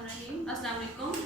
अस्सलाम वालेकुम।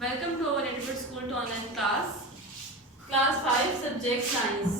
Welcome to our edited school to online class 5 subject science.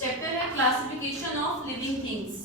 Chapter है classification of living things.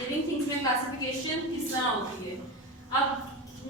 Living things में classification किस तरह होती है। अब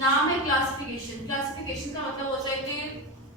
नाम है क्लासिफिकेशन। क्लासिफिकेशन का मतलब होता है कि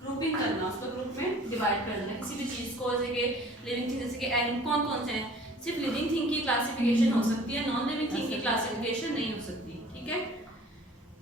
ग्रुपिंग करना, उसको ग्रुप में डिवाइड करना किसी भी चीज़ को। जैसे कि लिविंग थिंग, जैसे कि एनिमल कौन कौन से हैं। सिर्फ लिविंग थिंग की क्लासिफिकेशन हो सकती है, नॉन लिविंग थिंग की क्लासिफिकेशन नहीं हो सकती। ठीक है,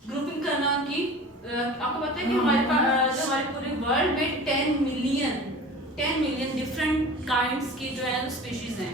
ग्रुपिंग करना की आपको पता है कि हमारे पूरे वर्ल्ड में 10 मिलियन डिफरेंट काइंड्स की जो है स्पीशीज हैं।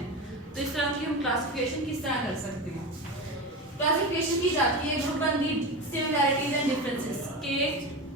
तो इस तरह की हम क्लासिफिकेशन किस तरह कर सकते हैं। क्लासिफिकेशन की जाती है ग्रुप बंदी सिमिलैरिटीज एंड डिफरेंसेस के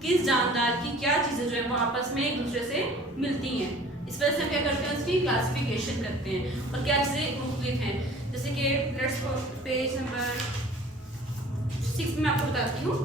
किस जानदार की क्या चीज़ें जो है वो आपस में एक दूसरे से मिलती हैं। इस वजह से हम क्या करते हैं, उसकी क्लासिफिकेशन करते हैं और क्या चीज़ें मुख्तलिफ हैं। जैसे कि लेट्स गो पेज नंबर 6 में आपको बताती हूँ।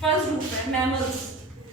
फर्स्ट ग्रुप है mammals,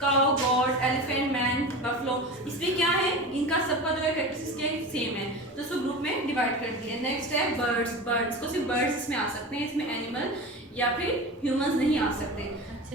cow, God, elephant, man, buffalo. इसमें क्या है, इनका सबका जो है कैरेक्टरिस्टिक्स क्या सेम है, तो इसको ग्रुप में डिवाइड कर दिया। नेक्स्ट है बर्ड्स को सिर्फ बर्ड्स इसमें आ सकते हैं, इसमें एनिमल या फिर ह्यूमंस नहीं आ सकते।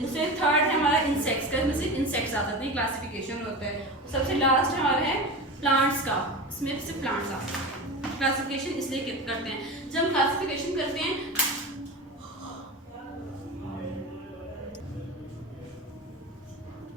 उससे थर्ड है हमारा इंसेक्ट्स का, इसमें सिर्फ इंसेक्ट्स आ सकते हैं, क्लासिफिकेशन होता है। सबसे लास्ट हमारा है प्लांट्स का, इसमें सिर्फ प्लांट्स आ सकते हैं। क्लासिफिकेशन इसलिए करते हैं, जब हम क्लासिफिकेशन करते हैं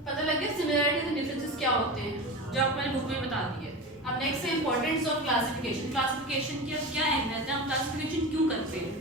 पता लगे सिमिलरिटीज एंड डिफरेंसेस क्या होते हैं, जो आपको मैंने बुक में बता दी है। अब नेक्स्ट है इंपॉर्टेंस ऑफ क्लासिफिकेशन। क्लासिफिकेशन की क्या अहमियत है, हम क्लासिफिकेशन क्यों करते हैं।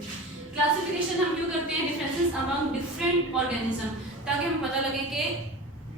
क्लासिफिकेशन हम क्यों करते हैं, डिफरेंसेस अमंग डिफरेंट ऑर्गेनिज्म, ताकि हमें पता लगे कि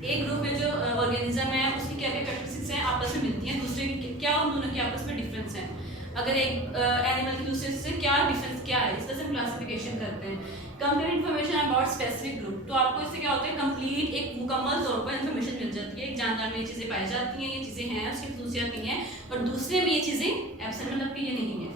एक ग्रुप में जो ऑर्गेनिज्म है उसकी क्या क्या कैरेक्टरिस्टिक्स हैं आपस में मिलती हैं, दूसरे की क्या उन दोनों के आपस में डिफरेंस है। अगर एक एनिमल की दूसरे से क्या डिफरेंस क्या है, इस तरह से हम क्लासिफिकेशन करते हैं। Complete information about specific group, तो आपको इससे क्या होता है, कंप्लीट एक मुकम्मल तौर पर इन्फॉर्मेशन मिल जाती है। एक जानकार में ये चीज़ें पाई जाती हैं, ये चीज़ें हैं, उसकी खसूसियात नहीं है, और दूसरे में ये चीज़ें एब्सेंट मतलब कि ये नहीं है।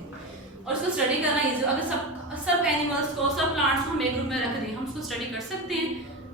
और उसको स्टडी करना ईजी। अगर सब एनिमल्स को, सब प्लांट्स को हम एक ग्रुप में रख दें, हम उसको स्टडी कर सकते हैं,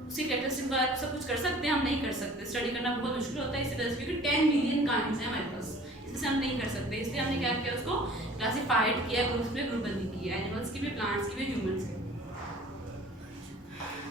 उसकी कैरेक्टरिस्टिक बारे सब कुछ कर सकते हैं, हम नहीं कर सकते। स्टडी करना बहुत मुश्किल होता है, इसी वजह से, क्योंकि 10 मिलियन काइंड्स हैं हमारे पास, इससे हम नहीं कर सकते। इसलिए हमने क्या किया, उसको क्लासिफाइड किया, ग्रुप्स में ग्रुप बंदी की है, एनिमल्स की भी, प्लांट्स की भी, ह्यूमंस की।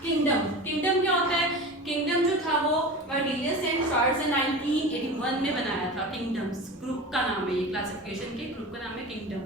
किंगडम क्या होता है, किंगडम जो था वो वर्डीलियस एंड शॉर्ट्स ने 1981 में बनाया था। किंगडम्स ग्रुप का नाम है, ये क्लासिफिकेशन के ग्रुप का नाम है किंगडम।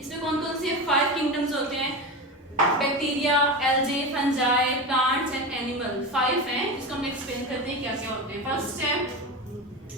इसमें कौन कौन से 5 किंगडम्स होते हैं, bacteria, algae, fungi, plants and animal. 5 हैं, इसको हम एक्सप्लेन करते हैं क्या क्या होते हैं। फर्स्ट है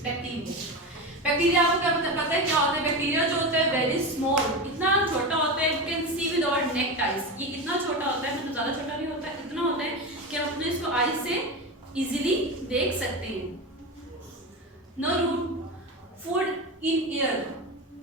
बैक्टीरिया। बैक्टीरिया आपको क्या पता है क्या होता है। बैक्टीरिया जो होता है वेरी स्मॉल, इतना छोटा होता है, you can see with our naked eyes. ये इतना छोटा होता है, मतलब ज़्यादा छोटा नहीं होता है, इतना होता है कि हम अपने इसको आइज से इजीली देख सकते हैं। No root food in air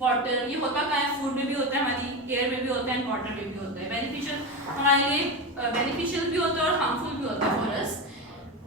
water, ये होता क्या है, फूड में भी होता है, हमारी एयर में भी होता है, वाटर में भी होता है। बेनिफिशियल हमारे लिए बेनिफिशियल भी होता है और हार्मफुल भी होता है फॉर अस।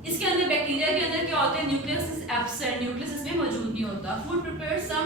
इसके अंदर बैक्टीरिया के अंदर क्या होता है, न्यूक्लियस इज एब्सेंट, न्यूक्लियस इसमें मौजूद नहीं होता। फूड प्रिपेयर सम,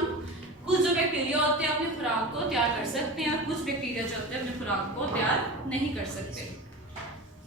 कुछ जो बैक्टीरिया होते हैं अपनी खुराक को तैयार कर सकते हैं, और कुछ बैक्टीरिया जो होते हैं अपनी खुराक को तैयार नहीं कर सकते।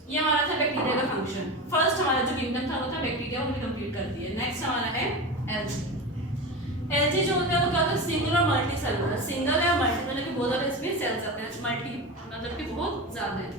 ये हमारा था बैक्टीरिया का फंक्शन। फर्स्ट हमारा जो किंगडम था वो था बैक्टीरिया, वो कंप्लीट कर दिया। नेक्स्ट हमारा है एल्जी। एल्जी जो होता है वो क्या होता है, सिंगल और मल्टी सेलुलर। सिंगल है, मल्टी मतलब कि बहुत ज़्यादा इसमें सेल्स आते हैं, मल्टी मतलब कि बहुत ज़्यादा है।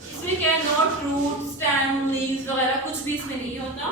इसमें क्या है, नॉट रूट, स्टेम, लीव्स वगैरह कुछ भी इसमें नहीं होता।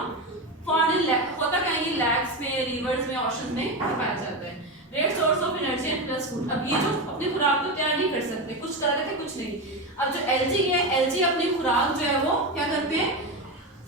फाउंड इन होता क्या है, ये लैक्स में, रिवर्स में, ओशन में पाया जाता है। Rate source of energy and plus food. अब ये जो अपनी खुराक को तैयार नहीं कर सकते, कुछ कर रहे थे कुछ नहीं। अब जो एल्जी है, एल्जी अपनी खुराक जो है वो क्या करते हैं,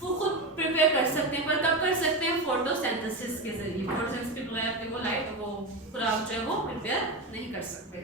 वो खुद प्रिपेयर कर सकते हैं, पर कब कर सकते हैं, फोटोसिंथेसिस के जरिए। फोटोसिंथेसिस के बगैर अपने को लाइट वो खुराक जो है वो प्रिपेयर नहीं कर सकते।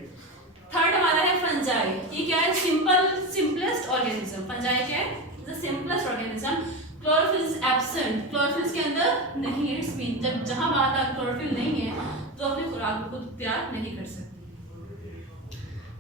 थर्ड हमारा है फंजाई। ये क्या है, सिंपलेस्ट ऑर्गेनिज्म। फंजाई क्या है, the simplest organism. Chlorophyll is absent, chlorophyll के अंदर नहीं है। इट्स मीन जब जहां बात क्लोरोफिल नहीं है तो अपनी खुराक को तैयार नहीं कर सकती।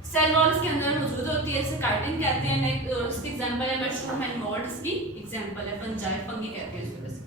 सेल वॉल इसके अंदर मौजूद होती है, इसे काइटिन कहते हैं। इसकी एग्जांपल है मशरूम एंड मोल्ड, इसकी एग्जांपल है फंजाई, फंगी कहते हैं इस वजह से।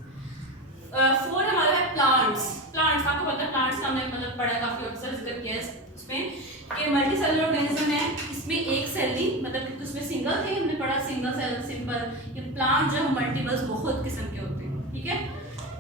फोर हमारा है प्लांट्स। प्लांट्स आपको पता है, प्लांट्स का हमने मतलब पढ़ा, काफी अक्सर जिक्र किया है उसमें कि मल्टी सेलुलर ऑर्गेनिज्म है। इसमें एक सेली मतलब कि उसमें सिंगल थे, हमने पढ़ा सिंगल सेल, सिंपल। ये प्लांट जो है मल्टीपल्स बहुत किस्म के होते हैं, ठीक है।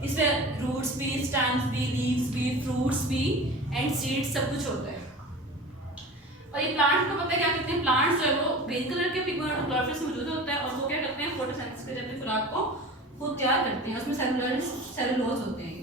इसमें रूट्स भी, स्टेम्स भी, लीव्स भी, फ्रूट्स भी एंड सीड्स सब कुछ होता है। और ये प्लांट को पता है क्या कहते हैं, प्लांट्स जो है वो ग्रीन कलर के पिगमेंट क्लोरोफिल से मौजूद होता है, और वो क्या फोटोसिंथेसिस करके अपनी खुराक को खुद तैयार करते हैं। उसमें सेलुलोज होते हैं,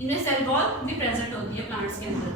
इनमें सेल वॉल भी प्रेजेंट होती है प्लांट्स के अंदर।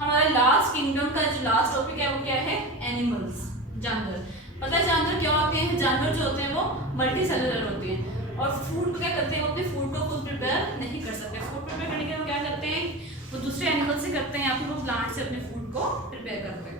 हमारा लास्ट किंगडम का जो लास्ट टॉपिक है वो क्या है? एनिमल्स, जानवर। पता है जानवर क्या होते हैं? जानवर जो होते हैं वो मल्टी सेलुलर होते हैं और फूड को क्या करते हैं? वो अपने फूड को खुद प्रिपेयर नहीं कर सकते। फूड प्रिपेयर करने के लिए वो क्या करते हैं? वो दूसरे एनिमल से करते हैं या फिर वो प्लांट से अपने फूड को प्रिपेयर करते हैं।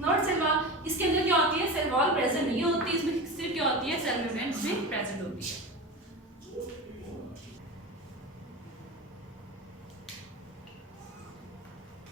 नॉट सेल वॉल, इसके अंदर क्या होती है? सेल वॉल प्रेजेंट नहीं होती, इसमें सिर्फ क्या होती है? सेल मेम्ब्रेन इसमें प्रेजेंट होती है।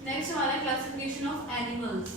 नेक्स्ट हमारा क्लासिफिकेशन ऑफ एनिमल्स।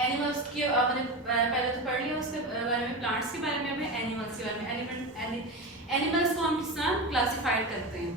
एनिमल्स की आपने पहले तो पढ़ लिया, उसके बारे में प्लांट्स के बारे में, हमें एनिमल्स के बारे में। एनिमल्स को हम किस तरह क्लासिफाइड करते हैं?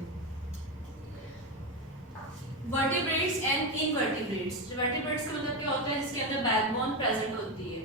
Vertebrates and invertebrates. वर्टिब्रेट्स का मतलब क्या होता है? जिसके अंदर बैकबोन प्रेजेंट होती है।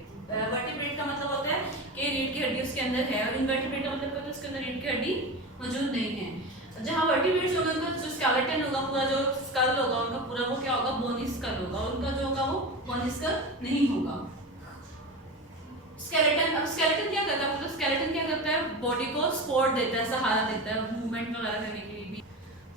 वर्टिब्रेट का मतलब होता है कि रीढ़ की हड्डी उसके अंदर है, और इनवर्टिब्रेट का मतलब होता है उसके अंदर रीढ़ की हड्डी मौजूद नहीं है। जहाँ वर्टिब्रेट्स होगा उनका जो स्केलेटन होगा, पूरा जो स्कल होगा उनका पूरा वो क्या होगा? बोनी स्कल होगा, और उनका जो होगा वो बोनी स्कल नहीं होगा। स्केलेटन, अब स्केलेटन क्या करता है? मतलब स्केलेटन क्या करता है? बॉडी को सपोर्ट देता है, सहारा देता है मूवमेंट वगैरह करने के लिए भी।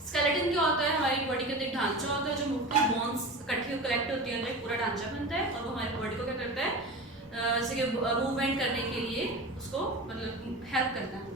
स्केलेटन क्या होता है? हमारी बॉडी के अंदर ढांचा होता है, जो मुख्तलिफ बोन्स इकट्ठी कलेक्ट होती है, एक पूरा ढांचा बनता है, और वो हमारी बॉडी को क्या करता है? जैसे कि मूवमेंट करने के लिए उसको मतलब हेल्प करता है।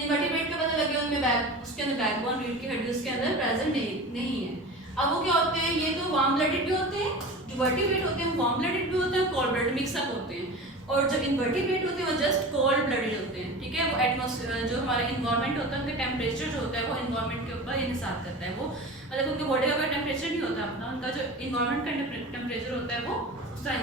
इनवर्टिब्रेट का पता लग गया, उनमें उसके अंदर बैकबोन, रीढ़ की हड्डी उसके अंदर प्रेजेंट नहीं है। अब वो क्या होते हैं? ये तो वार्म ब्लडेड भी होते हैं, जो वर्टिब्रेट होते हैं वार्म ब्लडेड भी होते हैं, कोल्ड ब्लडेड मिक्सअप होते हैं, और जो इनवर्टिब्रेट होते हैं वो जस्ट कोल्ड ब्लडेड होते हैं। ठीक है, वो एटमॉस्फेयर जो हमारा इन्वायरमेंट होता है, उनका टेम्परेचर जो होता है वो इन्वायरमेंट के ऊपर इंहिसार करता है। वो मतलब उनके बॉडी का टेम्परेचर नहीं होता अपना, उनका जो इन्वायरमेंट का टेम्परेचर होता है वो उस तरह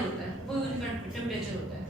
होता है, वो उनका टेम्परेचर होता है।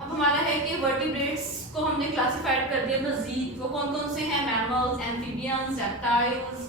अब हमारा है कि वर्टिब्रेट्स को हमने क्लासिफाइड कर दिया मजीद। वो कौन कौन से हैं? Mammals, amphibians, reptiles,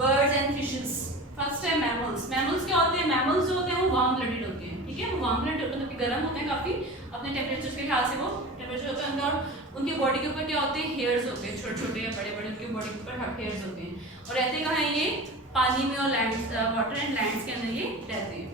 birds and fishes. First है मैमल्स। मैमल्स क्या होते हैं? मैमल्स जो होते हैं वो वार्म ब्लडेड होते हैं। ठीक है, वो वार्म ब्लडेड मतलब कि गर्म होते हैं काफी, अपने टेम्परेचर के लिहाज से वो टेम्परेचर होता है अंदर, और उनके बॉडी के ऊपर क्या होते हैं? हेयर्स होते हैं, छोटे छोटे या बड़े बड़े उनके बॉडी के ऊपर हेयर्स होते हैं, और रहते कहाँ हैं ये? पानी में और लैंड, वाटर एंड लैंड्स के अंदर ये रहते हैं,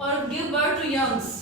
और give birth to youngs.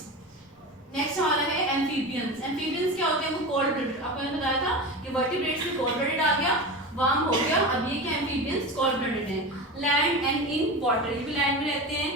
Next हमारा है एम्फीबियंस। एम्फीबियंस क्या होते हैं? वो कोल्ड ब्लडेड। आपको मैंने बताया था कि वर्टिब्रेट्स में कोल्ड ब्लडेड आ गया, वार्म हो गया, अब ये क्या? एम्फीबियंस कोल्ड ब्लडेड हैं। लैंड एंड इन वाटर, ये भी लैंड में रहते हैं।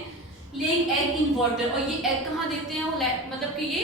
लेइंग एग इन वाटर, और ये एग कहाँ देते हैं? वो मतलब कि ये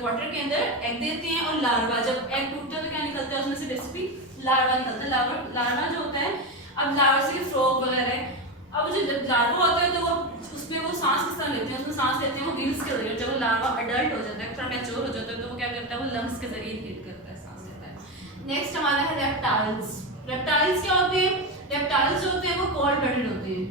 वाटर के अंदर एग देते हैं, और लार्वा, जब एग टूटता है तो क्या निकलता है उसमें से? बेसिकली लार्वा निकलता है। लार्वा जो होता है, अब लार्वा से फ्रॉग वगैरह, अब जो लार्वा होता है तो वो उसमें वो सांस किस तरह लेते हैं? उसमें सांस लेते हैं वो गिल्स के जरिए। जब वो लार्वा अडल्ट हो जाता है, थोड़ा मैच्योर हो जाता है, तो वो क्या करता है? वो लंग्स के जरिए इनहेल करता है, सांस लेता है। नेक्स्ट हमारा है रेप्टाइल्स। रेप्टाइल्स क्या होते हैं? रेप्टाइल्स जो होते हैं वो कोल्ड ब्लडेड होते हैं,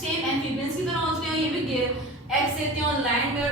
सेम एम्फीबियंस की तरह होते हैं। ये भी एग्स देते हैं, और लैंड में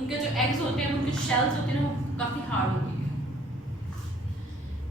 उनके जो एग्स होते हैं, उनके शेल्स होते हैं वो काफी हार्ड होती है।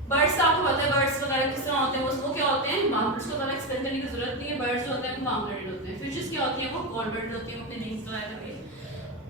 बर्ड्स का आपको पता है बर्ड्स वगैरह किस तरह होते हैं? वो क्या होते हैं? बर्ड्स को ज़्यादा एक्सप्लेन करने की जरूरत नहीं है। बर्ड्स जो होते हैं वो वार्म ब्लडेड होते हैं। फिशेस क्या होती हैं? वो कोल्ड ब्लडेड होती हैं, अपने विंग्स वगैरह करके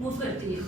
मूव करती है।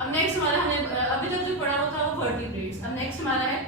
अब नेक्स्ट हमारा, हमने अभी तक जो पढ़ा वो था वो वर्टिब्रेट्स। अब नेक्स्ट हमारा है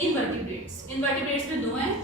इनवर्टिब्रेट्स। इनवर्टिब्रेट्स में दो हैं।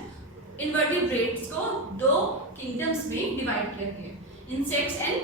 इनवर्टिब्रेट्स को दो किंगडम्स में डिवाइड किया गया है, इंसेक्ट्स एंड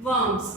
वर्म्स।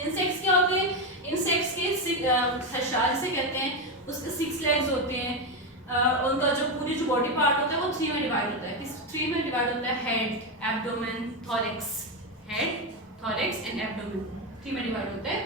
इंसेक्ट्स क्या होते हैं? इंसेक्ट्स के हर्षाल से कहते हैं, उसके 6 लेग्स होते हैं, उनका जो पूरी जो बॉडी पार्ट होता है वो 3 में डिवाइड होता है। किस 3 में डिवाइड होता है? Head, abdomen, thorax. Head, thorax and abdomen 3 में डिवाइड होता है,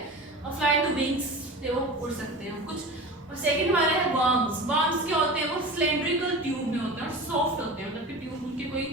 और फ्लाई टू विंग्स से वो उड़ सकते हैं कुछ। और सेकंड हमारा है वर्म्स। वर्म्स क्या होते हैं? वो सिलेंड्रिकल ट्यूब में होते हैं और सॉफ्ट होते हैं, मतलब कि ट्यूब उनके कोई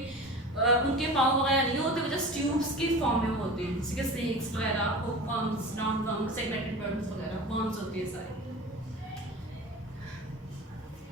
उनके पाँव वगैरह नहीं होते, वो जस्ट ट्यूब्स की फॉर्म में होते हैं, जैसे कि स्नेक्स वगैरह, होपवर्म्स, राउंडवर्म्स, सेगमेंटेड बर्ड्स वगैरह वर्म्स होते हैं सारे।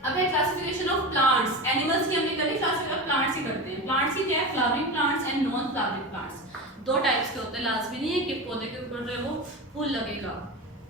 अब है क्लासिफिकेशन ऑफ प्लांट्स। एनिमल्स की हमने करी, क्लासिफिकेशन प्लांट्स की करते हैं। प्लांट्स की क्या है? Flowering plants and non flowering plants. 2 types के होते हैं। लाजमी नहीं है कि पौधे के ऊपर जो है वो फूल लगेगा,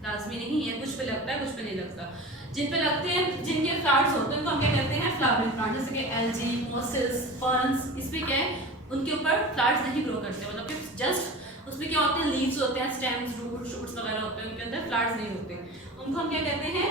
लाजमी नहीं है, कुछ पे लगता है कुछ पे नहीं लगता। जिन पे लगते हैं, जिनके फ्लावर्स होते हैं उनको हम क्या कहते हैं? Flowering plant. जैसे कि एल्गी, मोसेस, फर्न्स, इसमें क्या है? उनके ऊपर फ्लावर्स नहीं ग्रो करते, मतलब कि जस्ट उसमें क्या होते हैं? लीव्स होते हैं, स्टेम्स, रूट, शूट्स वगैरह होते हैं, उनके अंदर फ्लावर्स नहीं होते। उनको हम क्या कहते हैं?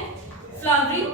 फ्लावरिंग,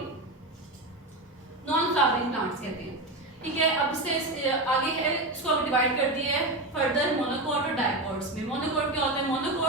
नॉन फ्लावरिंग प्लांट्स कहते हैं। ठीक है, अब इससे आगे है, इसको अब डिवाइड कर दिया है फर्दर मोनोकॉट और डायकॉट्स में। मोनोकॉट क्या होता है? मोनोकॉट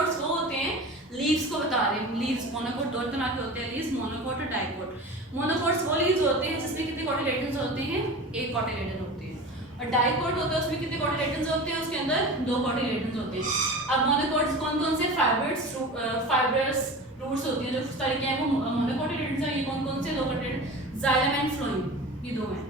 मोनोकोट दो तरह के होते हैं लीव्स, मोनोकोट और डाइकोट। मोनोकोट्स वो लीव्स होते हैं जिसमें कितने कॉटिलेडन्स होते हैं, एक कॉटिलेडन होते हैं, और डाइकोट होता है उसमें कितने कॉटिलेडन्स होते हैं, उसके अंदर दो कॉटिलेडन्स होते हैं। अब मोनोकोट्स कौन कौन से फाइब्रस रूट्स होती हैं जो इस तरह के हैं वो मोनोकोटिलेडन्स हैं। ये कौन कौन से, दो कॉटिलेडन, जाइलम एंड फ्लोएम, ये दो हैं।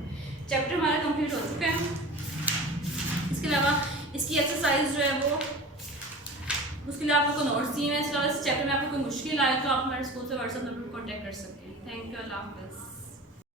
चैप्टर हमारा कंप्लीट हो चुका है। इसके अलावा इसकी एक्सरसाइज जो है वो, उसके लिए आप लोग को नोट्स दिए हैं। इसके अलावा इस चैप्टर में आपको कोई मुश्किल आए तो आप हमारे स्कूल से व्हाट्सएप नंबर पर कॉन्टैक्ट कर सकते हैं। थैंक यू, अल्लाह हाफ़िज़।